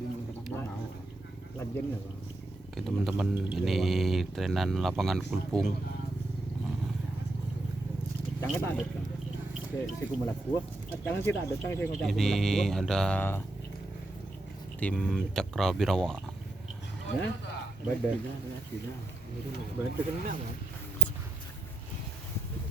Oke teman-teman, ini trenan lapangan Kulpung. Ini ada tim Cakra Birawa.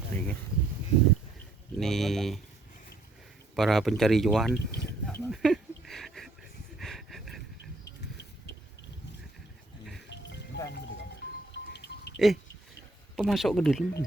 Nih guys, ini para pencari cuan. Pemasok ke dulu.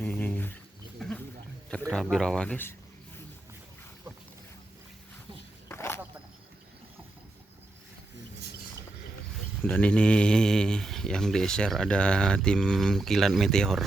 Nih Cakra Birawa guys. Dan ini yang di-share ada tim Kilat Meteor.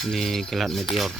Ini Kilat Meteor.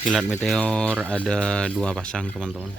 Kilat Meteor ada 2 pasang teman-teman.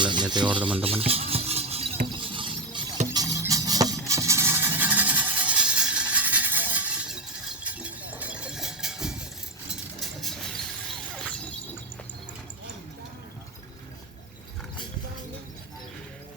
Kilat Meteor teman-teman.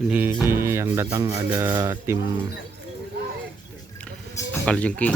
Ini yang datang ada tim Kaljengking.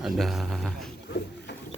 Ada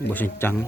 Bos Encang.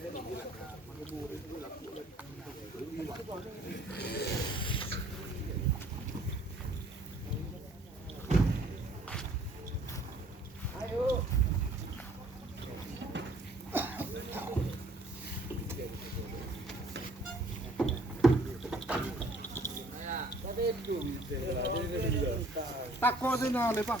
Takut sih nah lepak.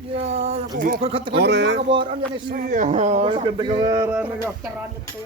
Ya, aku kata-kata kabaran ya nih. Iya, kata kabaran enggak. Ceran itu.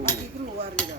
Lagi keluar juga.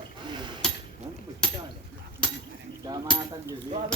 Damatan juga.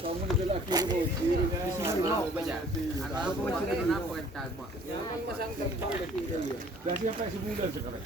Kamu di laki itu bismillah baca. Aku masih kenapa kan Pak? Yang pasang terbang lagi. Dah siapa sebulan sekarang?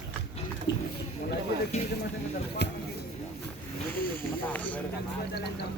Mulai dari semasa depan.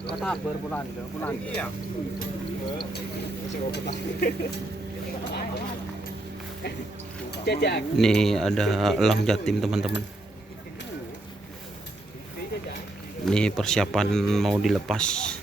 Kataber bulan. Iya. Ini ada elang jatim teman-teman. Ini persiapan mau dilepas.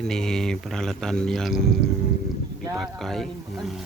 Ini peralatan yang dipakai. Nah,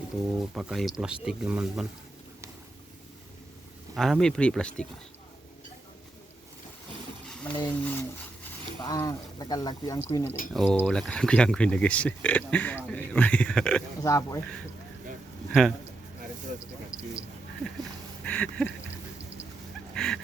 itu pakai plastik teman-teman. Ambil beri plastik. Maling lakal laki ang queen ada. Oh, laki yang gue guys. Sapo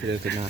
Tidak kena.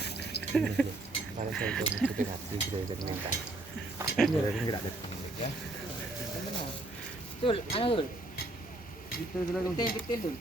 Kalau saya itu hati tidak kena minta. Ini tidak ada. Ya. Betul, ana betul. Betul.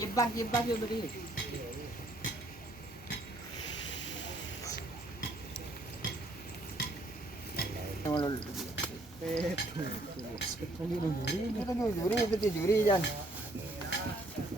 Ibas yo beri. Juri jan.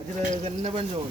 Ada kena banjol.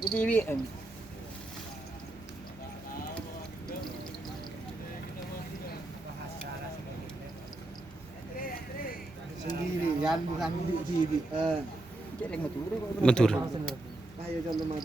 Jadi sendiri kan bukan di jadi Metur. Ayo contoh mau.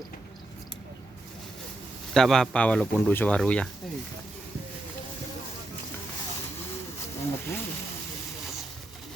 Tak apa-apa walaupun dosa baru ya.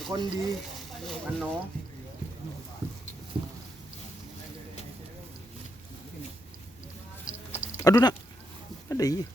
Kon di ano Aduh nak. Ada iya.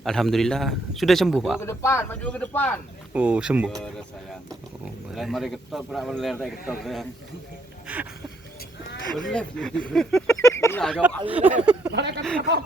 Alhamdulillah sudah sembuh Pak. Ke depan, maju ke depan. Oh sembuh. Sayang. Oh, Lain mari ketok, berak beler tak ketok sayang. Beler. Iya, jauh alif. Mana kan ketok?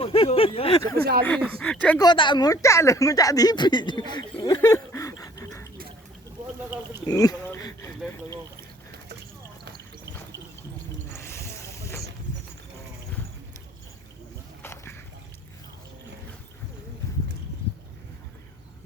Oh, ya, spesialis. Cengkok tak ngucak lah, ngucak TV.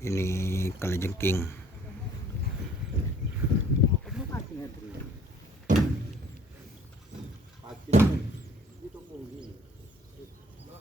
Ini kalajengking.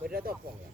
beda topong ya.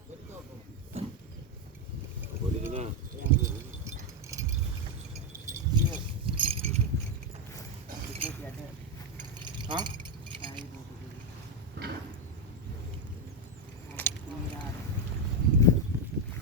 Hah?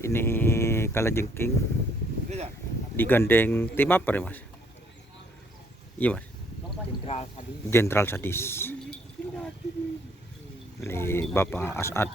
Ini kalajengking digandeng tim apa ya Mas? Iya Mas. Jenderal Sadis. Ini Bapak As'ad.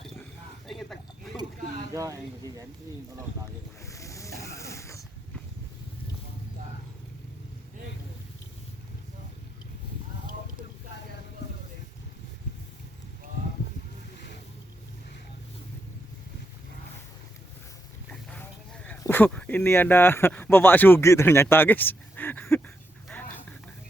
Ini ada Bapak Sugi ternyata guys.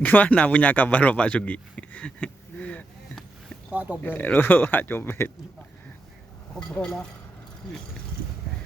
Gimana punya kabar Bapak Sugi? Pak Tobel. Pak Copet. Obrola.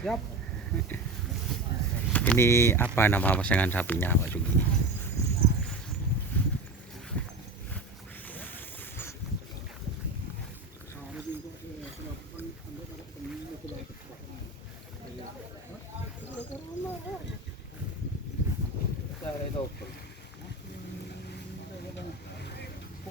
Siap. Ini apa nama pasangan sapinya Pak Sugi?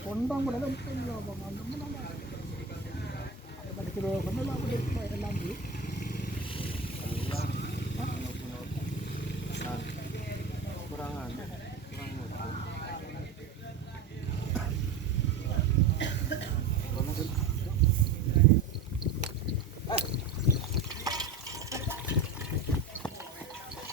Kondang pada kan pada kilo kan lah pada lambu. Kurangan.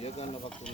Dia kan waktu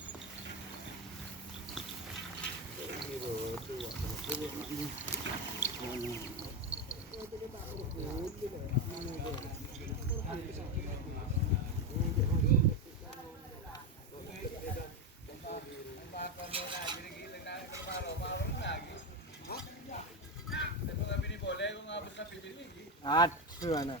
Aduh anak.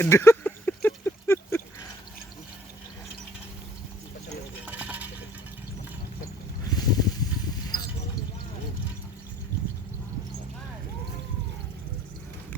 Aduh.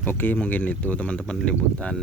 Oke, mungkin itu teman-teman liputan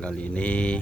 kali ini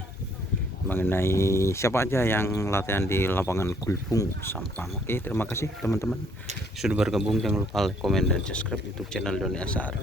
mengenai siapa aja yang latihan di lapangan Gulbung Sampang. Oke, terima kasih teman-teman sudah bergabung. Jangan lupa like, komen, dan subscribe YouTube channel Doni Asar.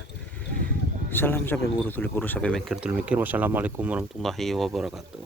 Salam sampai buru tuli buru sampai mikir tuli mikir. Wassalamualaikum warahmatullahi wabarakatuh.